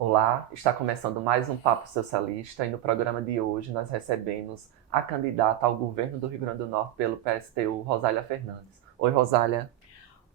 Olá, está começando mais um Papo Socialista e no programa de hoje nós recebemos a candidata ao governo do Rio Grande do Norte pelo PSTU, Rosália Fernandes. Oi, Rosália.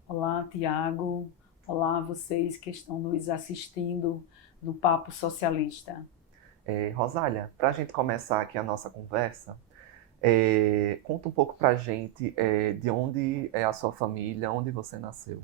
Olá, Tiago. Olá, vocês que estão nos assistindo no Papo Socialista. Rosália, para a gente começar aqui a nossa conversa, conta um pouco para a gente de onde é a sua família, onde você nasceu.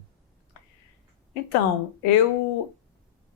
Então,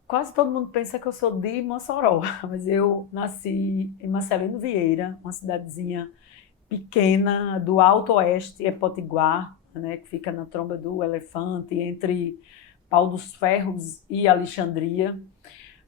quase todo mundo pensa que eu sou de Mossoró, mas eu nasci em Marcelino Vieira, uma cidadezinha pequena do Alto Oeste, é Potiguar, né, que fica na Tromba do Elefante, entre Pau dos Ferros e Alexandria.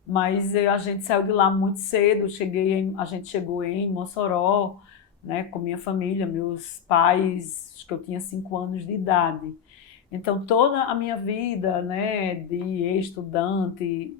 Mas a gente saiu de lá muito cedo, a gente chegou em Mossoró, né, com minha família, meus pais, acho que eu tinha 5 anos de idade. Então, toda a minha vida, né, de estudante,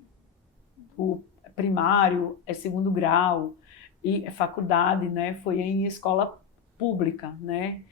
o primário, segundo grau e faculdade, né, foi em escola pública, né?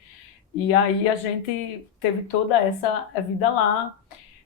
E aí a gente teve toda essa vida lá.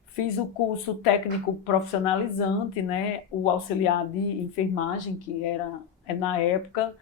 Fiz o curso técnico profissionalizante, né, o auxiliar de enfermagem, que é na época,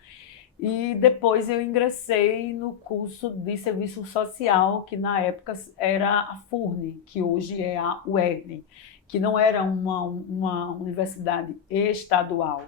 e depois eu ingressei no curso de serviço social, que na época era a FURN, que hoje é a UERN, que não era uma universidade estadual,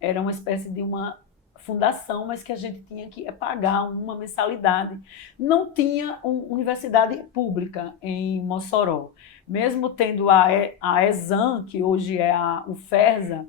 era uma espécie de uma fundação, mas que a gente tinha que pagar uma mensalidade. Não tinha uma universidade pública em Mossoró. Mesmo tendo a ESAM, que hoje é a UFERSA,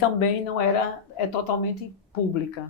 também não era totalmente pública.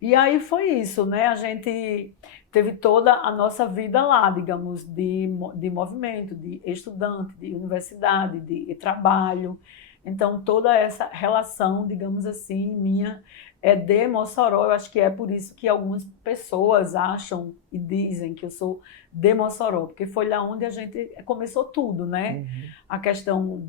E aí foi isso, né? A gente teve toda a nossa vida lá, digamos, de movimento, de estudante, de universidade, de trabalho. Então, toda essa relação, digamos assim, minha é de Mossoró. Eu acho que é por isso que algumas pessoas acham e dizem que eu sou de Mossoró, porque foi lá onde a gente começou tudo, né? Uhum. A questão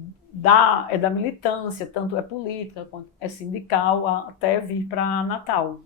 da militância, tanto é política quanto é sindical, até vir para Natal.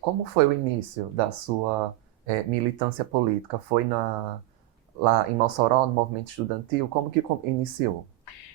Como foi o início da sua militância política? Foi lá em Mossoró, no movimento estudantil? Como que iniciou?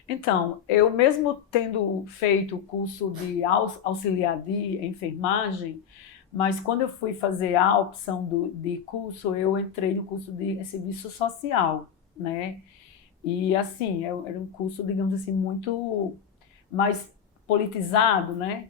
Então, eu mesmo tendo feito o curso de auxiliar de enfermagem, mas quando eu fui fazer a opção de curso, eu entrei no curso de serviço social, né? E assim, era um curso, digamos assim, muito mais politizado, né?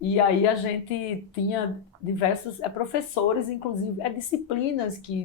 E aí a gente tinha diversos professores, inclusive disciplinas que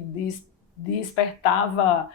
despertava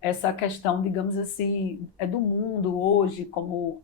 essa questão, digamos assim, do mundo hoje, como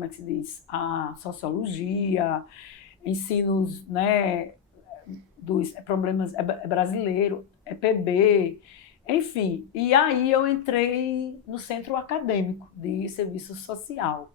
é que se diz, a sociologia, ensinos, né, dos problemas brasileiros, EPB, enfim. E aí eu entrei no centro acadêmico de serviço social,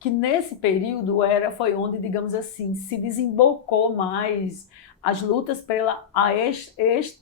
que nesse período foi onde, digamos assim, se desembocou mais as lutas pela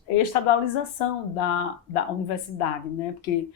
estadualização da universidade, né? Porque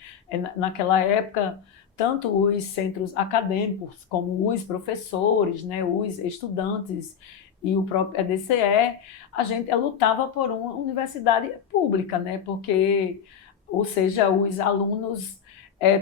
naquela época tanto os centros acadêmicos como os professores, né, os estudantes e o próprio EDCE, a gente lutava por uma universidade pública, né? Porque, ou seja, os alunos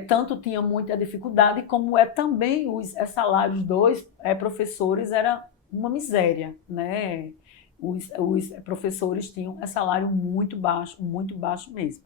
tanto tinha muita dificuldade, como também os salários dos professores era uma miséria, né? Os professores tinham salário muito baixo mesmo.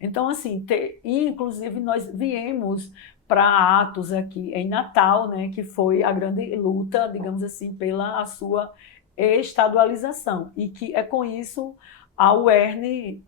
Então, assim, inclusive nós viemos para atos aqui em Natal, né, que foi a grande luta, digamos assim, pela a sua estadualização, e que é com isso a UERN,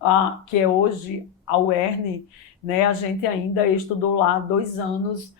que é hoje a UERN, né, a gente ainda estudou lá 2 anos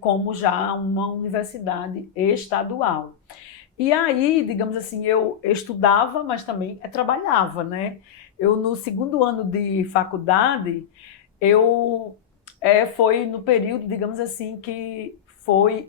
como já uma universidade estadual. E aí, digamos assim, eu estudava, mas também trabalhava, né? Eu, no segundo ano de faculdade, foi no período, digamos assim, que foi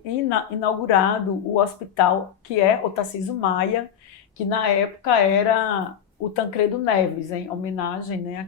inaugurado o hospital, que é o Tarcísio Maia, que na época era o Tancredo Neves, em homenagem, né,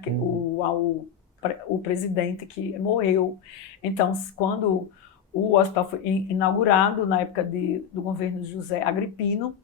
ao presidente que morreu. Então, quando o hospital foi inaugurado, na época do governo José Agripino,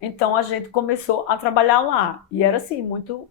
então a gente começou a trabalhar lá. E era assim, muito...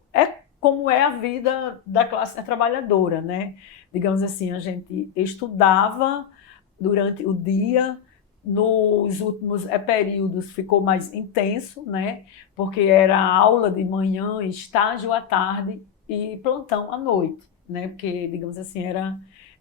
como é a vida da classe trabalhadora, né? Digamos assim, a gente estudava durante o dia. Nos últimos períodos ficou mais intenso, né? Porque era aula de manhã, estágio à tarde e plantão à noite, né? Porque, digamos assim,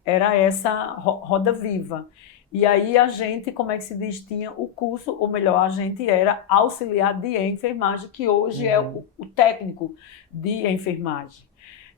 era essa roda viva. E aí a gente, como é que se diz, tinha o curso, ou melhor, a gente era auxiliar de enfermagem, que hoje é o técnico de enfermagem.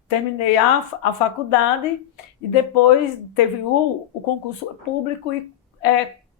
Terminei a faculdade e depois teve o concurso público e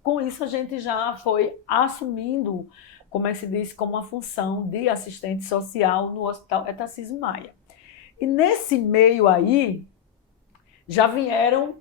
com isso a gente já foi assumindo, como é que se diz, como uma função de assistente social no Hospital Tarcísio Maia. E nesse meio aí já vieram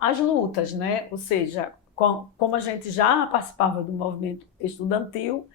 as lutas, né? Ou seja, como a gente já participava do movimento estudantil,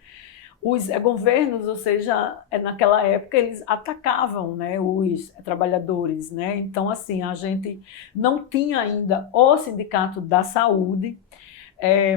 os governos, ou seja, naquela época eles atacavam, né, os trabalhadores, né? Então, assim, a gente não tinha ainda o Sindicato da Saúde,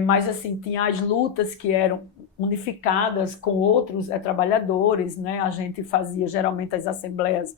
mas assim tinha as lutas que eram unificadas com outros trabalhadores, né? A gente fazia geralmente as assembleias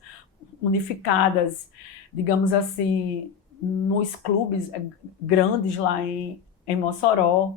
unificadas, digamos assim, nos clubes grandes lá em Mossoró.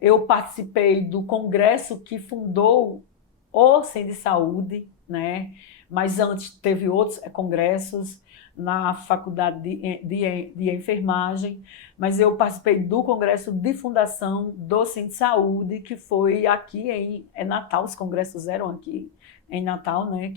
Eu participei do congresso que fundou o Centro de Saúde, né? Mas antes teve outros congressos na faculdade de enfermagem, mas eu participei do congresso de fundação do Centro de Saúde, que foi aqui em Natal, os congressos eram aqui em Natal, né?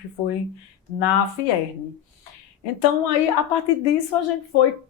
Que foi na Fierne. Então, aí, a partir disso, a gente foi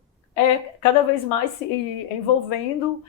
cada vez mais se envolvendo,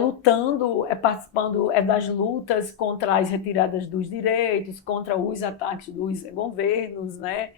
lutando, participando das lutas contra as retiradas dos direitos, contra os ataques dos governos, né?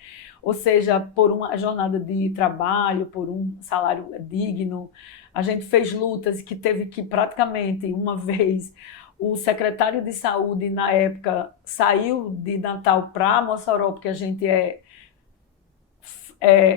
Ou seja, por uma jornada de trabalho, por um salário digno. A gente fez lutas que teve que praticamente uma vez o secretário de saúde na época saiu de Natal para Mossoró, porque a gente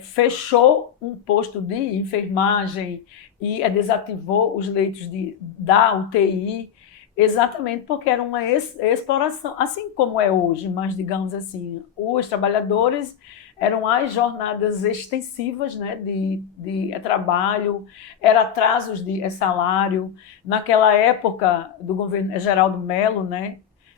fechou um posto de enfermagem e desativou os leitos da UTI, exatamente porque era uma exploração, assim como é hoje, mas digamos assim, os trabalhadores eram as jornadas extensivas, né, de trabalho, era atrasos de salário. Naquela época do governo Geraldo Mello, né,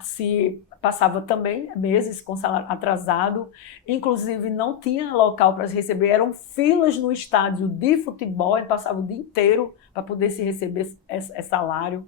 se passava também meses com salário atrasado, inclusive não tinha local para se receber, eram filas no estádio de futebol, ele passava o dia inteiro para poder se receber esse salário.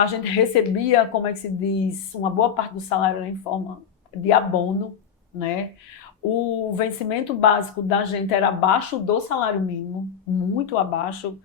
A gente recebia, como é que se diz, uma boa parte do salário em forma de abono, né? O vencimento básico da gente era abaixo do salário mínimo, muito abaixo,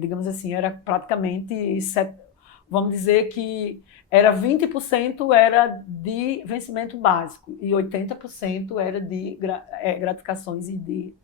digamos assim, era praticamente, vamos dizer que era 20% era de vencimento básico e 80% era de gratificações e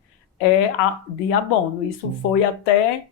de abono. Isso foi até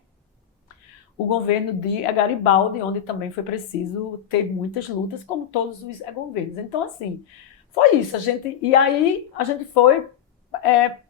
o governo de Garibaldi, onde também foi preciso ter muitas lutas, como todos os governos. Então, assim, foi isso. E aí a gente foi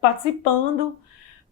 participando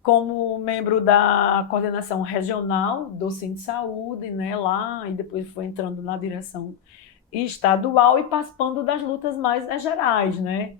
como membro da coordenação regional do Centro de Saúde, né, lá, e depois foi entrando na direção estadual e participando das lutas mais gerais, né,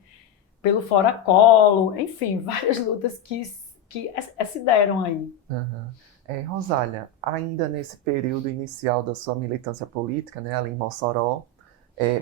pelo Fora Colo, enfim, várias lutas que se deram aí. Uhum. Rosália, ainda nesse período inicial da sua militância política, né, ali em Mossoró,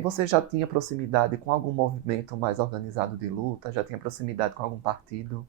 você já tinha proximidade com algum movimento mais organizado de luta? Já tinha proximidade com algum partido?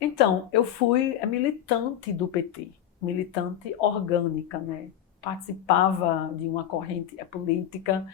Então, eu fui militante do PT, militante orgânica, né? Participava de uma corrente política,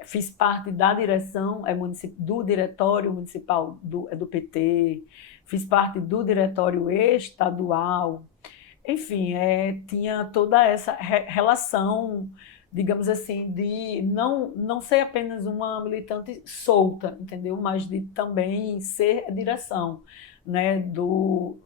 fiz parte da direção do diretório municipal do PT, fiz parte do diretório estadual, enfim, tinha toda essa relação, digamos assim, de não ser apenas uma militante solta, entendeu? Mas de também ser a direção, né, do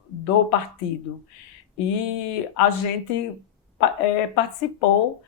partido. E a gente participou.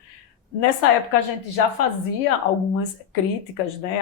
Nessa época, a gente já fazia algumas críticas, né,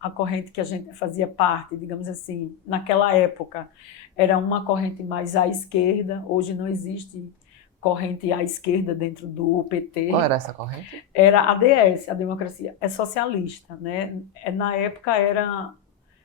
a corrente que a gente fazia parte, digamos assim, naquela época, era uma corrente mais à esquerda, hoje não existe corrente à esquerda dentro do PT. Qual era essa corrente? Era a DS, a Democracia Socialista, né? Na época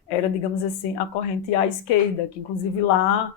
era, digamos assim, a corrente à esquerda, que inclusive lá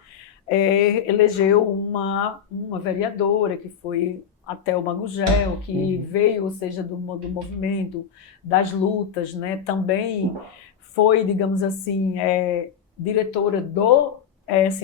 elegeu uma vereadora, que foi a Thelma Gugel, que veio, ou seja, do movimento, das lutas, né? Também foi, digamos assim, diretora do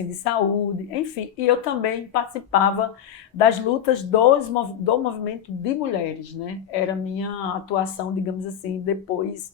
de saúde, enfim, e eu também participava das lutas do movimento de mulheres, né? Era a minha atuação, digamos assim, depois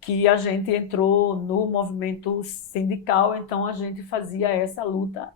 que a gente entrou no movimento sindical, então a gente fazia essa luta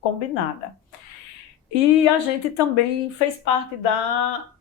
combinada. E a gente também fez parte da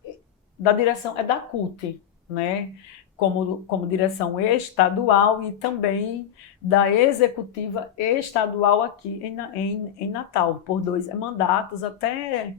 direção da CUT, né? Como direção estadual e também da executiva estadual aqui em Natal, por 2 mandatos, até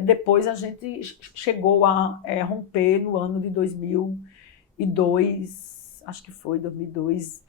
depois a gente chegou a romper no ano de 2002, acho que foi 2002,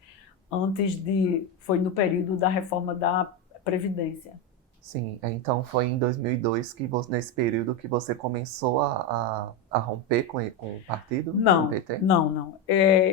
foi no período da reforma da Previdência. Sim, então foi em 2002 nesse período que você começou a romper com o partido, com o Não, PT? não.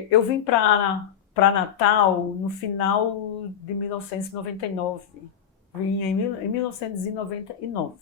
Eu vim para Natal no final de 1999. Vim em 1999.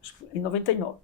Acho que em 99.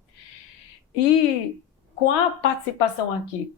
E com a participação aqui,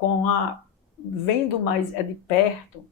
vendo mais de perto,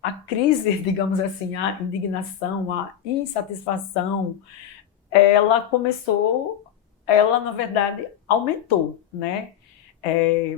a crise, digamos assim, a indignação, a insatisfação, ela, na verdade, aumentou, né?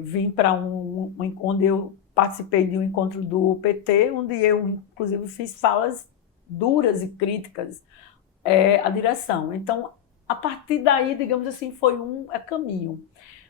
Vim para onde eu participei de um encontro do PT, onde eu, inclusive, fiz falas duras e críticas à direção. Então, a partir daí, digamos assim, foi um caminho,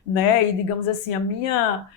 né? E, digamos assim, a minha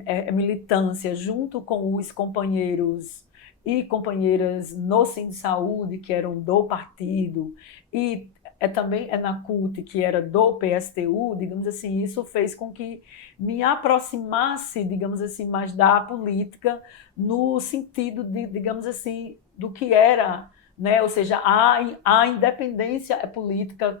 militância junto com os companheiros e companheiras no Sim de Saúde, que eram do partido, e também na CUT, que era do PSTU, digamos assim, isso fez com que me aproximasse, digamos assim, mais da política, no sentido de, digamos assim, do que era, né? Ou seja, a independência política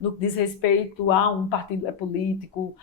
no que diz respeito a um partido político,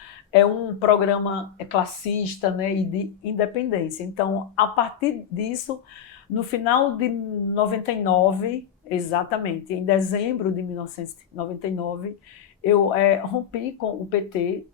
um programa classista, né? E de independência. Então, a partir disso, no final de 99, exatamente, em dezembro de 1999, eu rompi com o PT,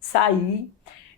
saí.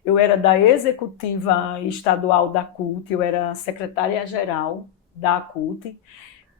Eu era da executiva estadual da CUT, eu era secretária-geral da CUT.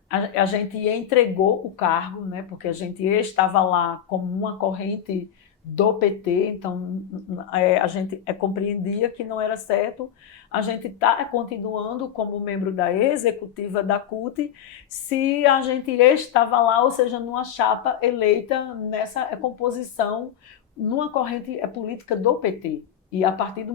A gente entregou o cargo, né, porque a gente estava lá como uma corrente do PT, então a gente compreendia que não era certo a gente está continuando como membro da executiva da CUT se a gente estava lá, ou seja, numa chapa eleita nessa composição, numa corrente política do PT. E a partir do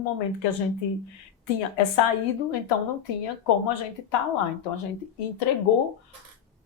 momento que a gente tinha saído, então não tinha como a gente estar lá. Então a gente entregou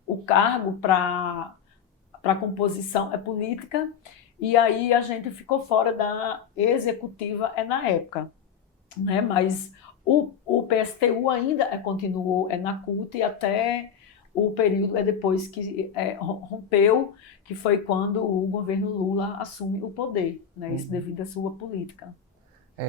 o cargo para a composição política, e aí a gente ficou fora da executiva na época, né? Mas o PSTU ainda continuou na CUT até o período depois que rompeu, que foi quando o governo Lula assume o poder, né? Isso devido à sua política.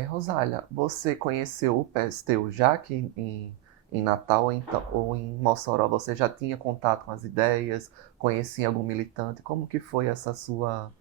Rosália, você conheceu o PSTU já aqui em Natal ou em Mossoró? Você já tinha contato com as ideias? Conhecia algum militante? Como que foi essa sua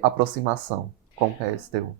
aproximação com o PSTU?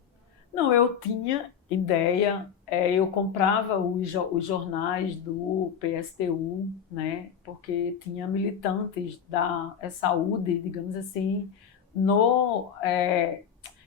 Não, eu tinha ideia, eu comprava os jornais do PSTU, né, porque tinha militantes da saúde, digamos assim,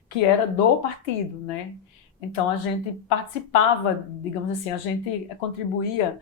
que era do partido, né? Então a gente participava, digamos assim, a gente contribuía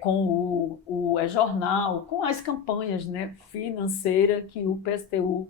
com o jornal, com as campanhas, né, financeiras que o PSTU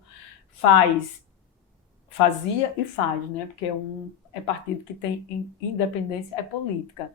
fazia e faz, né? Porque é partido que tem independência política.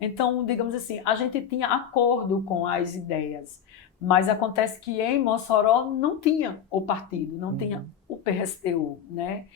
Então, digamos assim, a gente tinha acordo com as ideias, mas acontece que em Mossoró não tinha o partido, não tinha o PSTU, né?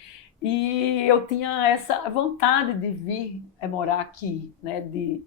E eu tinha essa vontade de vir morar aqui, né? De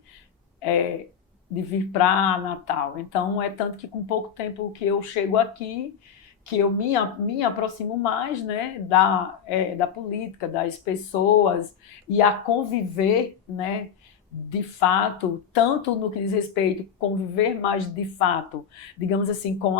vir para Natal. Então, tanto que com pouco tempo que eu chego aqui, que eu me aproximo mais, né, da política, das pessoas, e a conviver, né, de fato, tanto no que diz respeito a conviver mais de fato, digamos assim, com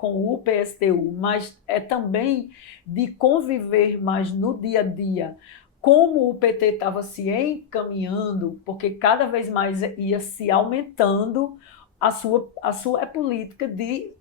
o PSTU, mas é também de conviver mais no dia a dia, como o PT estava se encaminhando, porque cada vez mais ia se aumentando a sua política de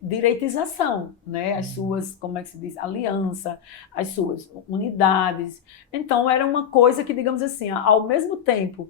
direitização, né? As suas, como é que se diz, aliança, as suas unidades. Então, era uma coisa que, digamos assim, ao mesmo tempo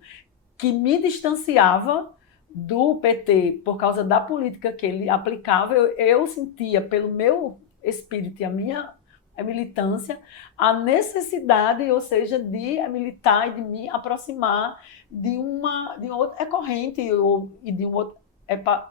que me distanciava do PT por causa da política que ele aplicava, eu sentia pelo meu espírito e a minha militância a necessidade, ou seja, de militar e de me aproximar de uma outra corrente e de um outro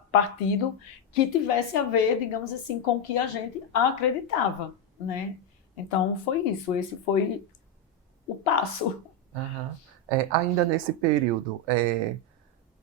partido que tivesse a ver, digamos assim, com o que a gente acreditava, né? Então foi isso, esse foi o passo. Aham. Ainda nesse período,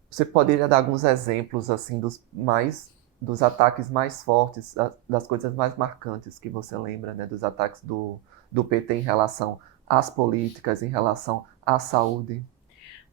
você poderia dar alguns exemplos assim dos ataques mais fortes, das coisas mais marcantes que você lembra, né, dos ataques do PT em relação às políticas, em relação à saúde?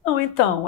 Não, então,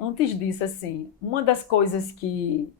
antes disso, assim, uma das coisas que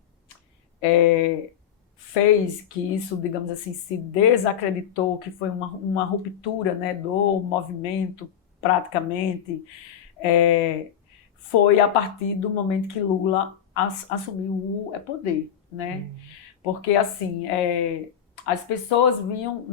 fez que isso, digamos assim, se desacreditou, que foi uma ruptura, né, do movimento, praticamente, foi a partir do momento que Lula assumiu o poder, né? Porque, assim, as pessoas vinham,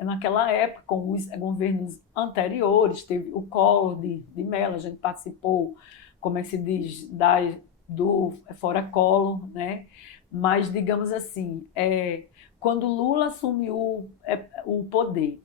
naquela época, com os governos anteriores, teve o Collor de Mello, a gente participou, como é que se diz, do Fora Collor, né? Mas, digamos assim, quando Lula assumiu o poder,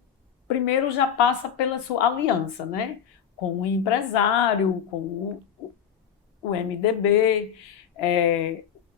primeiro já passa pela sua aliança, né? Com o empresário, com o MDB,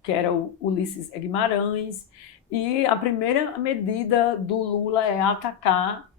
que era o Ulisses Guimarães, e a primeira medida do Lula é atacar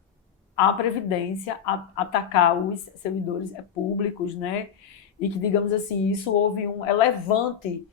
a Previdência, atacar os servidores públicos, né? E que, digamos assim, isso houve um levante,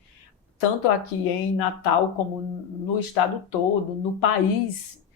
tanto aqui em Natal como no estado todo, no país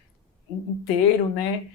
inteiro, né?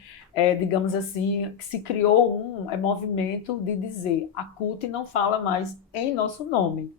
Digamos assim, que se criou um movimento de dizer a CUT não fala mais em nosso nome,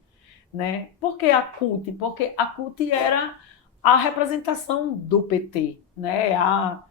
né? Por que a CUT? Porque a CUT era a representação do PT, né? A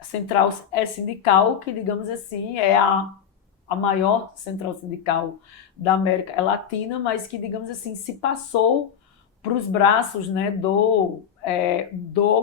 central sindical, que, digamos assim, é a maior central sindical da América Latina, mas que, digamos assim, se passou para os braços, né, do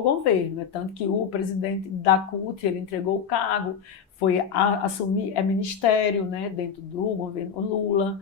governo. Né? Tanto que o presidente da CUT ele entregou o cargo, foi assumir ministério, né, dentro do governo Lula.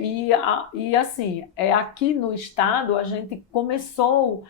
E assim, aqui no Estado, a gente começou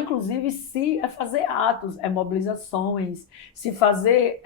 inclusive, se fazer atos, mobilizações, se fazer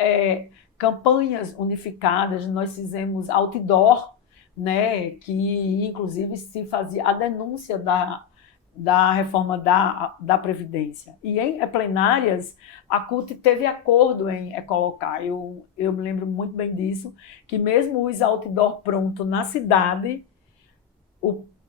campanhas unificadas. Nós fizemos outdoor, né, que inclusive se fazia a denúncia da reforma da Previdência. E em plenárias, a CUT teve acordo em colocar, eu me lembro muito bem disso, que mesmo os outdoor pronto na cidade,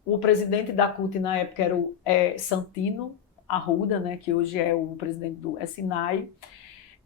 o presidente da CUT na época era o Santino Arruda, né, que hoje é o presidente do SINAI,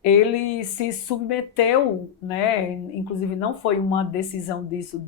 ele se submeteu, né, inclusive não foi uma decisão disso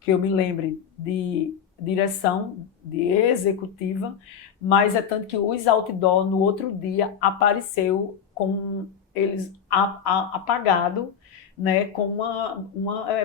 que eu me lembre de direção, de executiva, mas é tanto que os outdoor no outro dia apareceu com eles apagado, né, com uma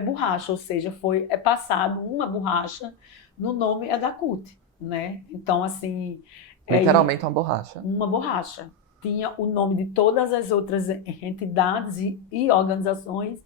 borracha, ou seja, foi passado uma borracha no nome da CUT, né? Então, assim... Literalmente uma borracha. Uma borracha. Tinha o nome de todas as outras entidades e organizações,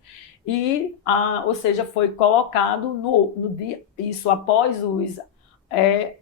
ou seja, foi colocado no dia, isso após os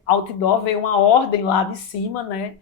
outdoor, veio uma ordem lá de cima, né,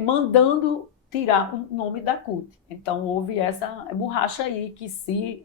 mandando tirar o nome da CUT. Então, houve essa borracha aí que se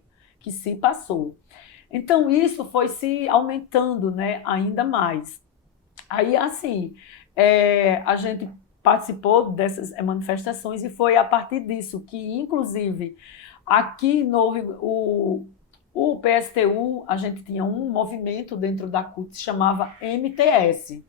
passou. Então, isso foi se aumentando, né, ainda mais. Aí, assim, a gente participou dessas manifestações e foi a partir disso que, inclusive, aqui no o PSTU, a gente tinha um movimento dentro da CUT que se chamava MTS,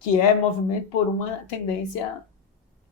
que é Movimento por uma Tendência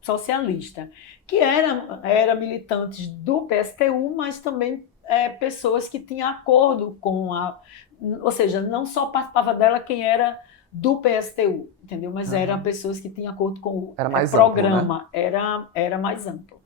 Socialista, que era militantes do PSTU, mas também pessoas que tinham acordo com ou seja, não só participava dela quem era do PSTU, entendeu? Mas eram pessoas que tinham acordo com o programa, amplo, né? Era mais amplo.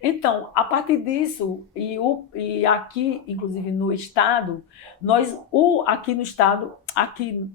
Então, a partir disso, e aqui, inclusive no Estado, aqui no Estado,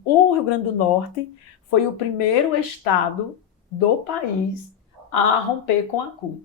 o Rio Grande do Norte foi o primeiro Estado do país a romper com a CUT.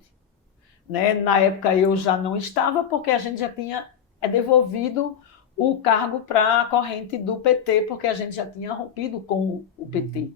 Né? Na época eu já não estava, porque a gente já tinha devolvido o cargo para a corrente do PT, porque a gente já tinha rompido com o PT.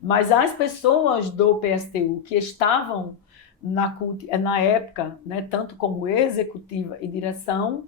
Mas as pessoas do PSTU que estavam na CUT, na época, né, tanto como executiva e direção,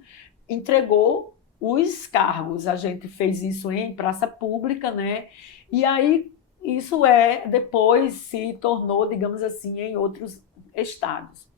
entregou os cargos. A gente fez isso em praça pública, né? E aí isso depois se tornou, digamos assim, em outros estados.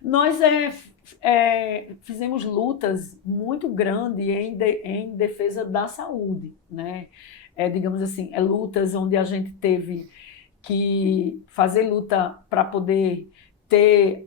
Nós fizemos lutas muito grandes em defesa da saúde, né? Digamos assim, lutas onde a gente teve que fazer luta para poder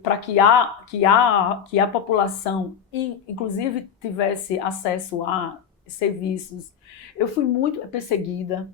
para que a população, inclusive, tivesse acesso a serviços. Eu fui muito perseguida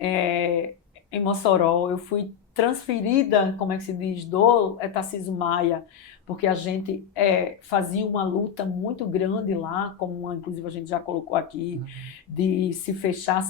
em Mossoró, eu fui transferida, como é que se diz, do Tarcísio Maia, porque a gente fazia uma luta muito grande lá, como inclusive a gente já colocou aqui, de se fechar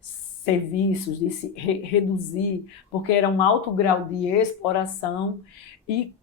serviços, de se reduzir, porque era um alto grau de exploração e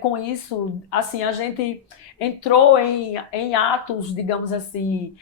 com isso, assim, a gente entrou em atos, digamos assim,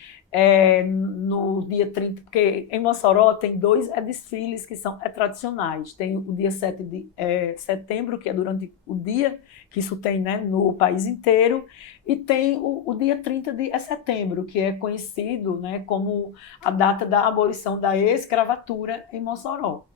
no dia 30, porque em Mossoró tem 2 desfiles que são tradicionais. Tem o dia 7 de setembro, que é durante o dia, que isso tem, né, no país inteiro, e tem o dia 30 de setembro, que é conhecido, né, como a data da abolição da escravatura em Mossoró.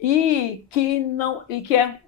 E que é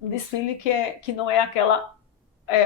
um desfile que não é aquela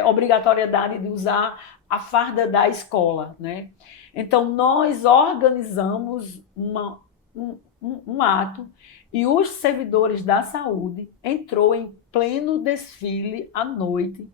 obrigatoriedade de usar a farda da escola, né? Então, nós organizamos um ato e os servidores da saúde entrou em pleno desfile à noite,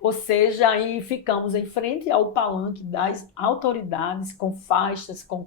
ou seja, aí ficamos em frente ao palanque das autoridades com faixas, com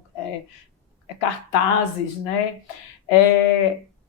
cartazes, né?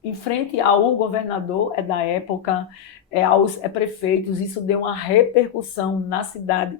Em frente ao governador da época, aos prefeitos. Isso deu uma repercussão na cidade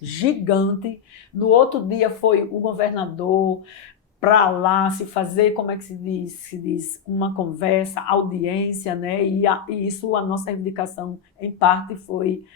gigante. No outro dia foi o governador para lá se fazer, como é que se diz, uma conversa, audiência, né? E isso, a nossa reivindicação, em parte, foi,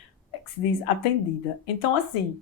que se diz, atendida. Então, assim,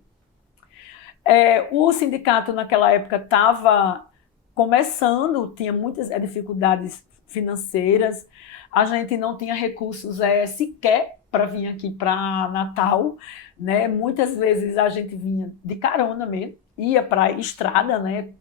o sindicato naquela época estava começando, tinha muitas dificuldades financeiras, a gente não tinha recursos sequer para vir aqui para Natal, né? Muitas vezes a gente vinha de carona mesmo, ia para a estrada, né?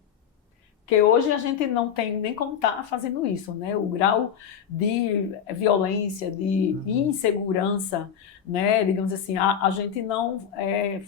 Porque hoje a gente não tem nem como estar fazendo isso, né? O grau de violência, de insegurança, né? Digamos assim, a gente não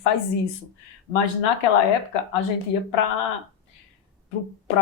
faz isso. Mas naquela época a gente ia para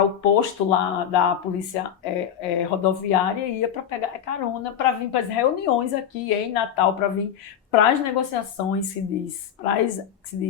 o posto lá da polícia rodoviária e ia para pegar carona, para vir para as reuniões aqui em Natal, para vir para as negociações, para as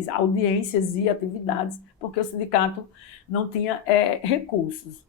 audiências e atividades, porque o sindicato não tinha recursos.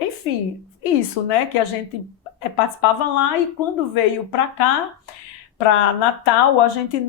Enfim, isso, né, que a gente participava lá, e quando veio para cá, para Natal, a gente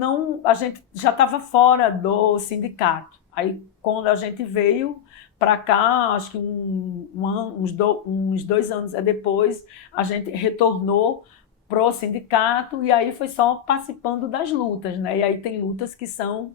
já estava fora do sindicato. Aí, quando a gente veio para cá, acho que uns 2 anos depois, a gente retornou para o sindicato, e aí foi só participando das lutas, né? E aí tem lutas que são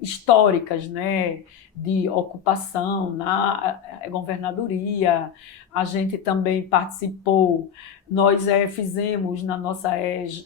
históricas, né? De ocupação na governadoria. A gente também participou, nós fizemos na nossa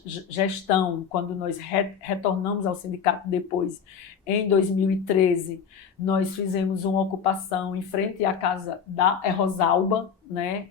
gestão, quando nós retornamos ao sindicato depois, em 2013, nós fizemos uma ocupação em frente à casa da Rosalba, né?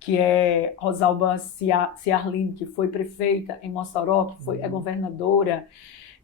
Que é Rosalba Ciarline, que foi prefeita em Mossoró, que foi governadora,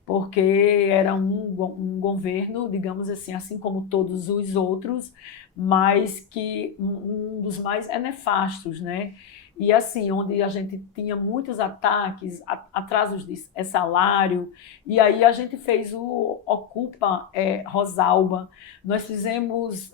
porque era um governo, digamos assim como todos os outros, mas que um dos mais nefastos, né? e assim, onde a gente tinha muitos ataques, atrasos de salário, e aí a gente fez o Ocupa Rosalba, nós fizemos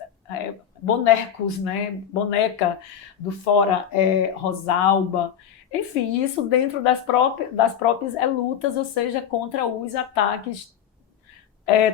bonecos, né? Boneca do Fora Rosalba, enfim, isso dentro das próprias lutas, ou seja, contra os ataques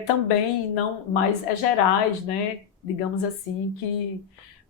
também não mais gerais, né? Digamos assim, que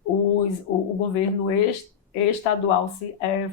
o governo estadual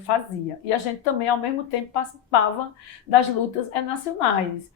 fazia. E a gente também, ao mesmo tempo, participava das lutas nacionais,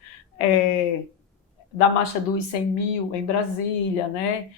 da Marcha dos 100 mil em Brasília, né?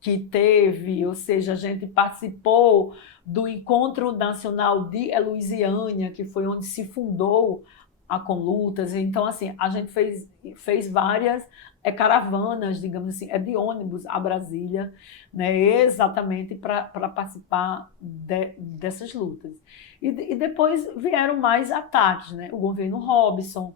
Que teve, ou seja, a gente participou do Encontro Nacional de Luisiânia, que foi onde se fundou a Conlutas. Então, assim, a gente fez várias caravanas, digamos assim, de ônibus a Brasília, né, exatamente para participar dessas lutas. E depois vieram mais ataques, né? O governo Robson.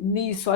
Nisso,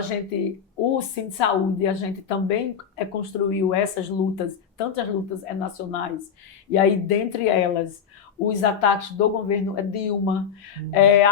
o Sindsaúde, a gente também construiu essas lutas, tantas lutas nacionais, e aí, dentre elas, os ataques do governo Dilma,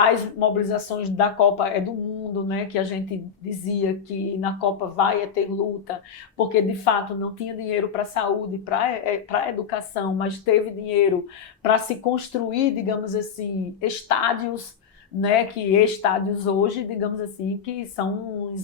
as mobilizações da Copa do Mundo, né, que a gente dizia que na Copa vai ter luta, porque de fato não tinha dinheiro para a saúde, para a educação, mas teve dinheiro para se construir, digamos assim, estádios, né, que estádios hoje, digamos assim, que são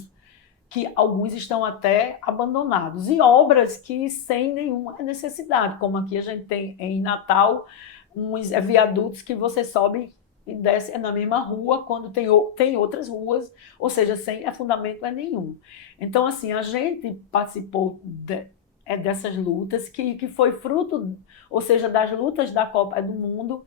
que alguns estão até abandonados, e obras que sem nenhuma necessidade, como aqui a gente tem em Natal, uns viadutos que você sobe e desce na mesma rua, quando tem outras ruas, ou seja, sem fundamento nenhum. Então, assim, a gente participou dessas lutas, que foi fruto, ou seja, das lutas da Copa do Mundo,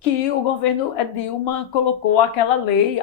que o governo Dilma colocou aquela lei,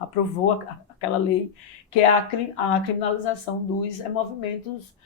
aprovou aquela lei, que é a criminalização dos movimentos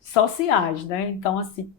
sociais, né? Então, assim,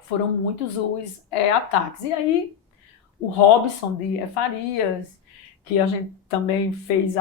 foram muitos os ataques. E aí, o Robson de Farias, que a gente também fez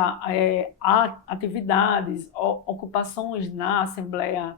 atividades, ocupações na Assembleia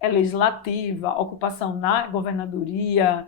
Legislativa, ocupação na governadoria,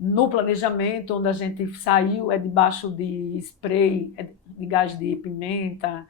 no planejamento, onde a gente saiu debaixo de spray, de gás de pimenta.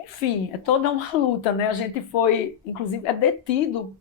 Enfim, é toda uma luta, né? A gente foi, inclusive, detido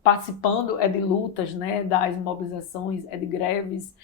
participando de lutas, né? Das mobilizações, de greves.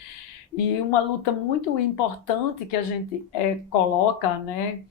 E uma luta muito importante que a gente coloca, né?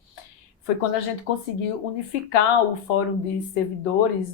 Foi quando a gente conseguiu unificar o Fórum de Servidores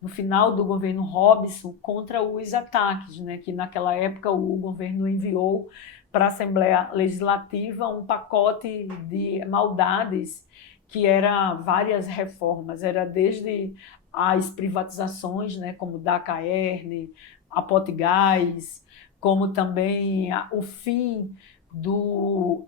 no final do governo Robson contra os ataques, né, que naquela época o governo enviou para a Assembleia Legislativa um pacote de maldades que era várias reformas, era desde as privatizações, né, como da Caerne, a Potgás, como também o fim do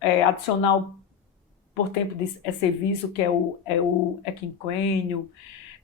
adicional por tempo de serviço, que é o quinquênio,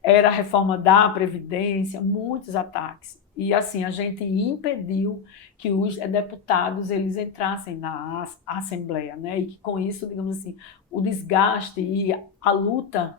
era a reforma da Previdência, muitos ataques. E assim, a gente impediu que os deputados eles entrassem na Assembleia, né? E que com isso, digamos assim, o desgaste e a luta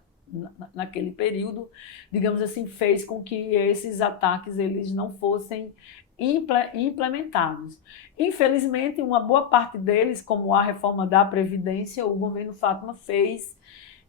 naquele período, digamos assim, fez com que esses ataques eles não fossem implementados. Infelizmente, uma boa parte deles, como a reforma da Previdência, o governo Fátima fez,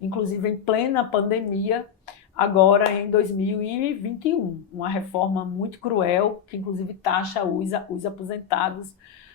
inclusive em plena pandemia, agora em 2021, uma reforma muito cruel, que inclusive taxa os aposentados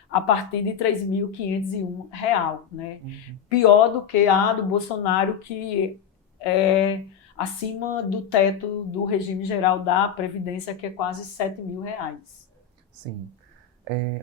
a partir de R$ 3.501, né? Pior do que a do Bolsonaro, que é acima do teto do regime geral da Previdência, que é quase R$ 7.000. Sim.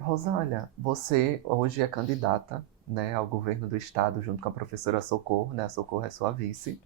Rosália, você hoje é candidata, né, ao governo do estado junto com a professora Socorro, né? A Socorro é sua vice.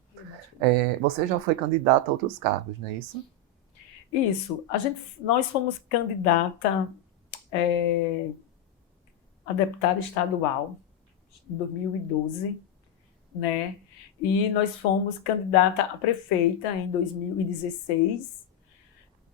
Você já foi candidata a outros cargos, não é isso? Isso. Nós fomos candidata a deputada estadual em 2012, né? E nós fomos candidata a prefeita em 2016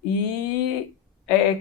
e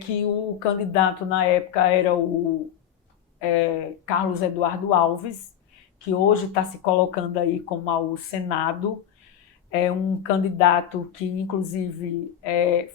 que o candidato na época era o Carlos Eduardo Alves, que hoje está se colocando aí como ao Senado. é um candidato que, inclusive,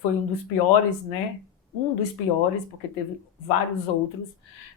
foi um dos piores, né? Um dos piores, porque teve vários outros,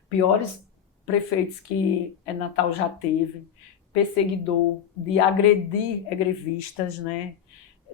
piores prefeitos que Natal já teve, perseguidor, de agredir grevistas, né?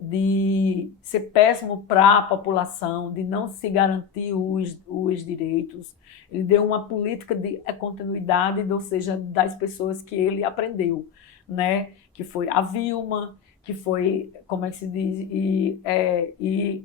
De ser péssimo para a população, de não se garantir os direitos. Ele deu uma política de continuidade, ou seja, das pessoas que ele aprendeu, né? Que foi a Vilma, que foi, como é que se diz,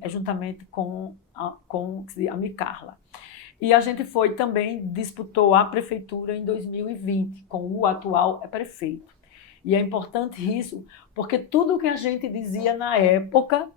juntamente com a Micarla. E a gente foi também, disputou a prefeitura em 2020, com o atual prefeito. E é importante isso, porque tudo que a gente dizia na época,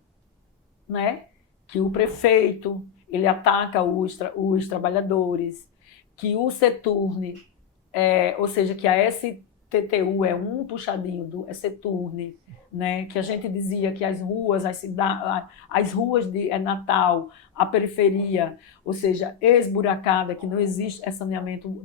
né, que o prefeito ele ataca os trabalhadores, que o Seturne, ou seja, que a STTU é um puxadinho do Seturne, né, que a gente dizia que as ruas, as ruas de Natal, a periferia, ou seja, esburacada, que não existe saneamento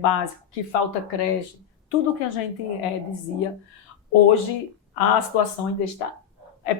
básico, que falta creche, tudo que a gente dizia, hoje a situação ainda está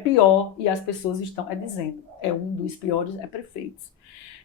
pior e as pessoas estão dizendo, é um dos piores prefeitos.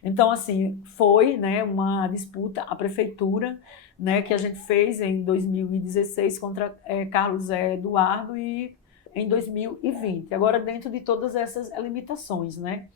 Então, assim, foi, né, uma disputa à prefeitura, né, que a gente fez em 2016 contra Carlos Eduardo e em 2020. Agora, dentro de todas essas limitações, né?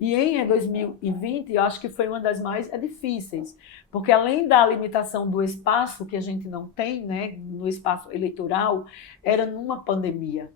E em 2020, eu acho que foi uma das mais difíceis, porque além da limitação do espaço que a gente não tem, né, no espaço eleitoral, era numa pandemia,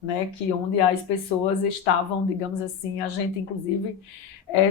né, que onde as pessoas estavam, digamos assim, a gente inclusive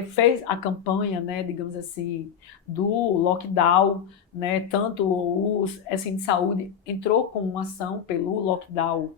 fez a campanha, né, digamos assim, do lockdown, né, tanto o assim, de saúde entrou com uma ação pelo lockdown,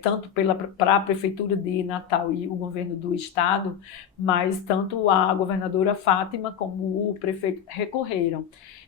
tanto para a Prefeitura de Natal e o governo do Estado, mas tanto a governadora Fátima como o prefeito recorreram.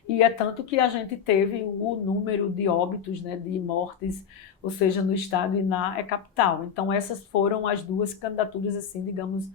E é tanto que a gente teve o número de óbitos, né, de mortes, ou seja, no Estado e na capital. Então, essas foram as duas candidaturas, assim, digamos,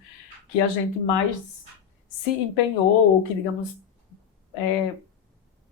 que a gente mais se empenhou, ou que, digamos,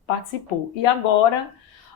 participou. E agora,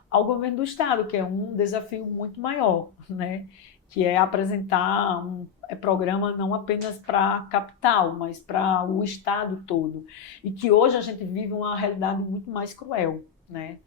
ao governo do Estado, que é um desafio muito maior, né? Que é apresentar um programa não apenas para a capital, mas para o Estado todo. E que hoje a gente vive uma realidade muito mais cruel, né?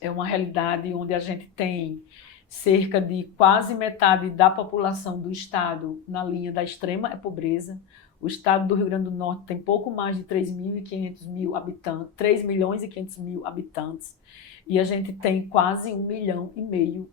É uma realidade onde a gente tem cerca de quase metade da população do Estado na linha da extrema pobreza. O Estado do Rio Grande do Norte tem pouco mais de 3.500.000 habitantes, 3.500.000 habitantes, e a gente tem quase 1,5 milhão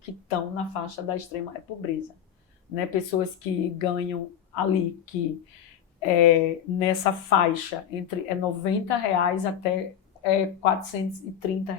que estão na faixa da extrema pobreza, né? Pessoas que ganham ali, nessa faixa, entre R$ 90 até R$ 430.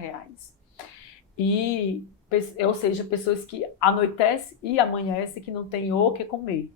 Ou seja, pessoas que anoitece e amanhece que não tem o que comer.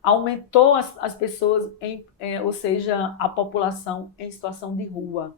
Aumentou as pessoas, ou seja, a população em situação de rua,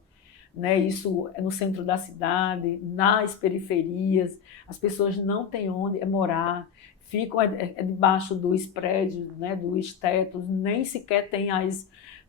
né? Isso é no centro da cidade, nas periferias, as pessoas não têm onde morar, ficam debaixo dos prédios, né, dos tetos, nem sequer tem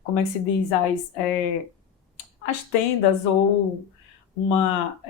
como é que se diz, as tendas ou uma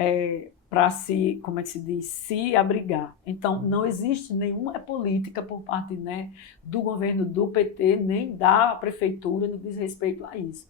para se, como é que se diz, se abrigar. Então, não existe nenhuma política por parte, né, do governo do PT, nem da prefeitura no que diz respeito a isso.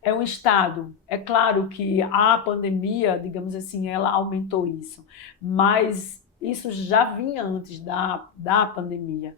É um Estado, é claro que a pandemia, digamos assim, ela aumentou isso, mas isso já vinha antes da pandemia.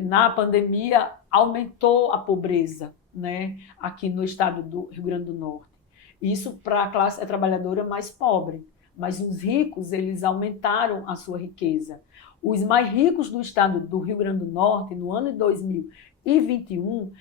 Na pandemia, aumentou a pobreza, né, aqui no estado do Rio Grande do Norte. Isso para a classe trabalhadora mais pobre, mas os ricos, eles aumentaram a sua riqueza. Os mais ricos do estado do Rio Grande do Norte, no ano de 2021,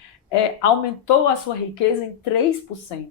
aumentou a sua riqueza em 3%.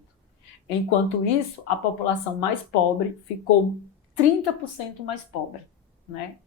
Enquanto isso, a população mais pobre ficou 30% mais pobre, né?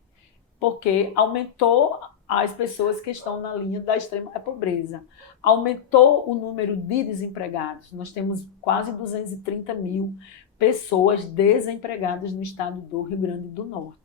Porque aumentou as pessoas que estão na linha da extrema pobreza. Aumentou o número de desempregados. Nós temos quase 230.000 pessoas desempregadas no estado do Rio Grande do Norte,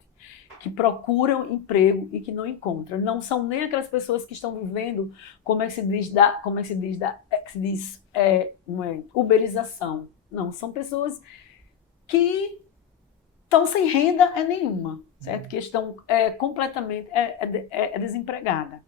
que procuram emprego e que não encontram. Não são nem aquelas pessoas que estão vivendo, uberização. Não, são pessoas que estão sem renda nenhuma, certo? Que estão completamente desempregada.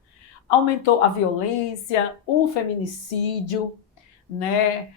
Aumentou a violência, o feminicídio, né?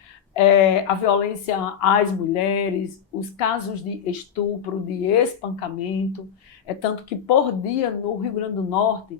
A violência às mulheres, os casos de estupro, de espancamento. Tanto que por dia no Rio Grande do Norte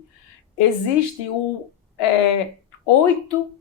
existe 8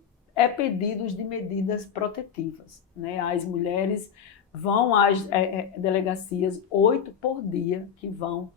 pedidos de medidas protetivas, né? As mulheres vão às delegacias 8 por dia que vão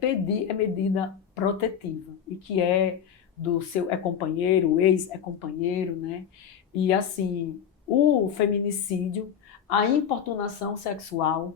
pedir medida protetiva e que do seu companheiro, ex-companheiro, né? E assim, o feminicídio, a importunação sexual,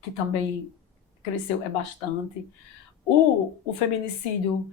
que também cresceu bastante, o feminicídio.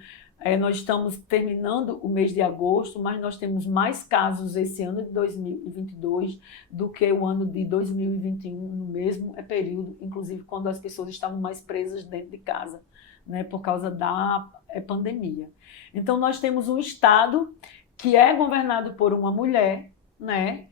Nós estamos terminando o mês de agosto, mas nós temos mais casos esse ano de 2022 do que o ano de 2021, no mesmo período, inclusive quando as pessoas estavam mais presas dentro de casa, né, por causa da pandemia. Então, nós temos um Estado que é governado por uma mulher, né,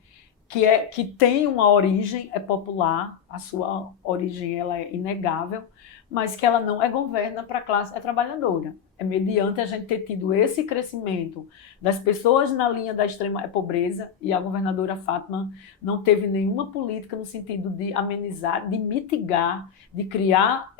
que tem uma origem popular, a sua origem ela é inegável, mas que ela não governa para a classe trabalhadora. Mediante a gente ter tido esse crescimento das pessoas na linha da extrema pobreza, e a governadora Fátima não teve nenhuma política no sentido de amenizar, de mitigar, de criar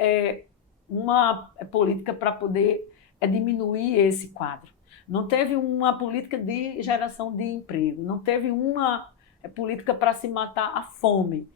uma política para poder diminuir esse quadro. Não teve uma política de geração de emprego, não teve uma política para se matar a fome.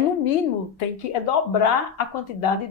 No mínimo, tem que dobrar a quantidade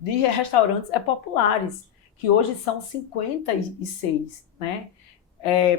de restaurantes populares, que hoje são 56, né?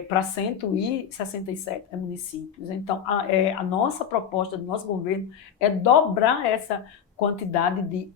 Para 167 municípios. Então, a nossa proposta do nosso governo é dobrar essa quantidade de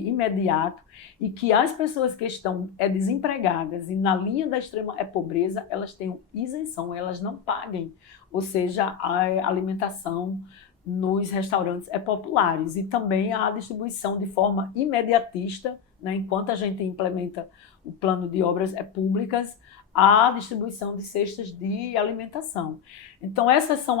imediato, e que as pessoas que estão desempregadas e na linha da extrema pobreza, elas tenham isenção, elas não paguem, ou seja, a alimentação nos restaurantes populares, e também a distribuição de forma imediatista, né, enquanto a gente implementa o plano de obras públicas, a distribuição de cestas de alimentação. Então, essas são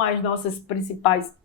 as nossas principais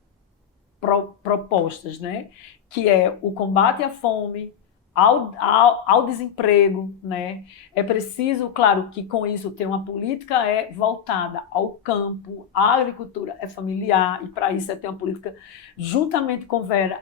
propostas, né? Que é o combate à fome, ao desemprego, né? É preciso, claro, que com isso ter uma política voltada ao campo, à agricultura familiar, e para isso ter uma política juntamente com Vera,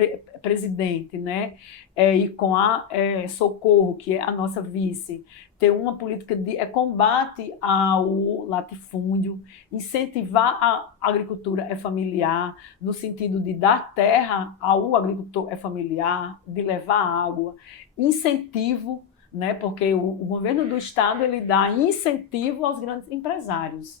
presidente, né? E com a Socorro, que é a nossa vice, ter uma política de combate ao latifúndio, incentivar a agricultura familiar, no sentido de dar terra ao agricultor familiar, de levar água, incentivo, né, porque o governo do estado ele dá incentivo aos grandes empresários,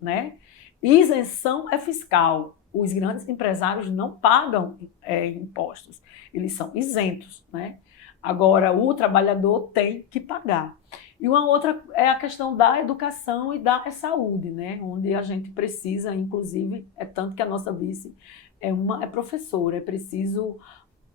né? Isenção fiscal. Os grandes empresários não pagam impostos, eles são isentos, né? Agora, o trabalhador tem que pagar. E uma outra é a questão da educação e da saúde, né? Onde a gente precisa, inclusive, tanto que a nossa vice é professora, é preciso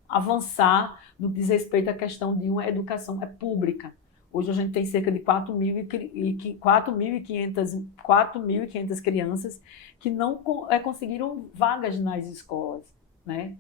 avançar no que diz respeito à questão de uma educação pública. Hoje a gente tem cerca de 4.500 crianças que não conseguiram vagas nas escolas, né?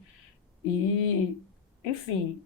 E, enfim,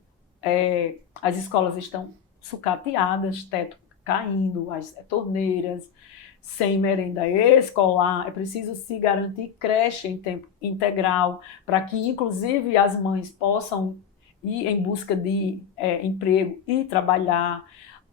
as escolas estão sucateadas, teto caindo, as torneiras, sem merenda escolar. É preciso se garantir creche em tempo integral, para que, inclusive, as mães possam ir em busca de emprego e trabalhar.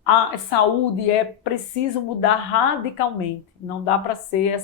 A saúde é preciso mudar radicalmente. Não dá para ser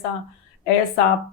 essa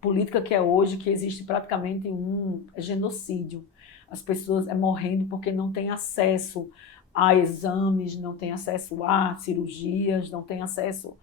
política que é hoje, que existe praticamente um genocídio. As pessoas morrendo porque não têm acesso a exames, não têm acesso a cirurgias, não têm acesso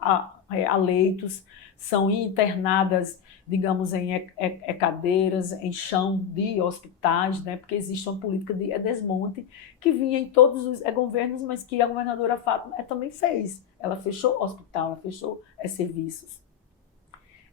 a leitos, são internadas, digamos, em cadeiras, em chão de hospitais, né? Porque existe uma política de desmonte que vinha em todos os governos, mas que a governadora Fátima também fez. Ela fechou hospital, ela fechou serviços.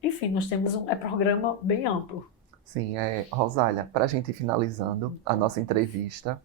Enfim, nós temos um programa bem amplo. Sim, Rosália, para a gente ir finalizando a nossa entrevista,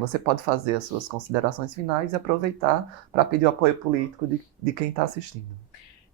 você pode fazer as suas considerações finais e aproveitar para pedir o apoio político de quem está assistindo.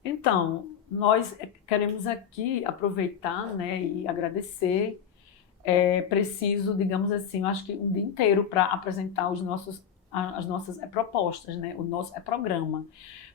Então, nós queremos aqui aproveitar, né, e agradecer é preciso, digamos assim, eu acho que um dia inteiro para apresentar as nossas propostas, né? O nosso programa,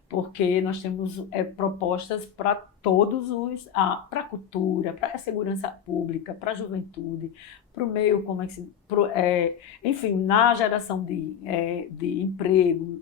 porque nós temos propostas para todos os, para a cultura, para a segurança pública, para a juventude, para o meio, enfim, na geração de emprego,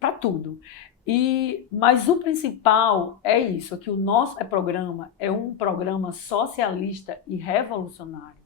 para tudo. Mas o principal é isso, é que o nosso programa é um programa socialista e revolucionário.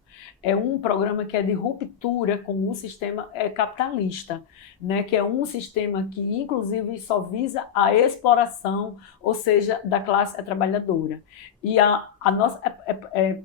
É um programa que é de ruptura com o sistema capitalista, né? Que é um sistema que, inclusive, só visa a exploração, ou seja, da classe trabalhadora. E a nossa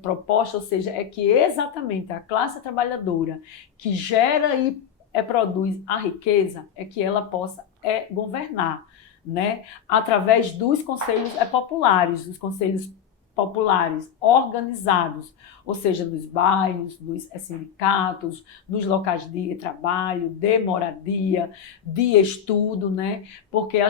proposta, ou seja, é que exatamente a classe trabalhadora que gera e produz a riqueza, é que ela possa governar, né? Através dos conselhos populares organizados, ou seja, nos bairros, nos sindicatos, nos locais de trabalho, de moradia, de estudo, né? Porque a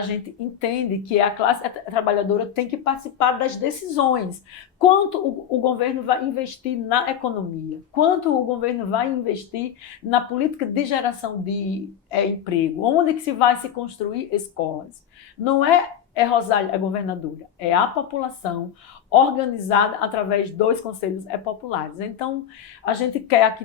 gente entende que a classe trabalhadora tem que participar das decisões. Quanto o governo vai investir na economia? Quanto o governo vai investir na política de geração de emprego? Onde que se vai se construir escolas? Não é Rosália, a governadora, é a população organizada através dos conselhos populares. Então, a gente quer aqui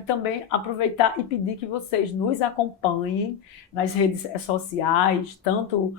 também aproveitar e pedir que vocês nos acompanhem nas redes sociais, tanto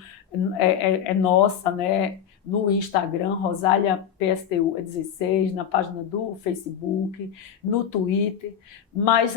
nossa, né, no Instagram, Rosália PSTU 16, na página do Facebook, no Twitter, mas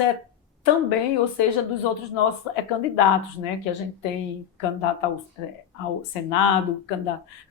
também, ou seja, dos outros nossos candidatos, né? Que a gente tem candidato ao Senado,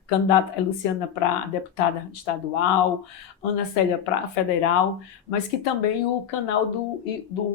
candidata Luciana para deputada estadual, Ana Célia para federal, mas que também o canal do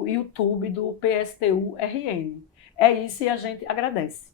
YouTube do PSTU-RN. É isso e a gente agradece.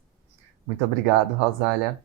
Muito obrigado, Rosália.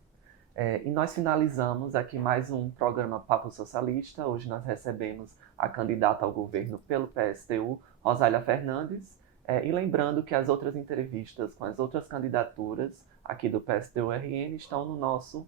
E nós finalizamos aqui mais um programa Papo Socialista. Hoje nós recebemos a candidata ao governo pelo PSTU, Rosália Fernandes. E lembrando que as outras entrevistas com as outras candidaturas aqui do PSTU-RN estão no nosso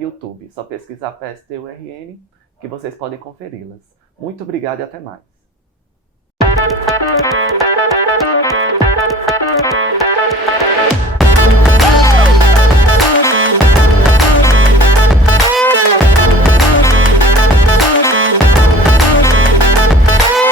YouTube. Só pesquisar PSTU-RN que vocês podem conferi-las. Muito obrigado e até mais.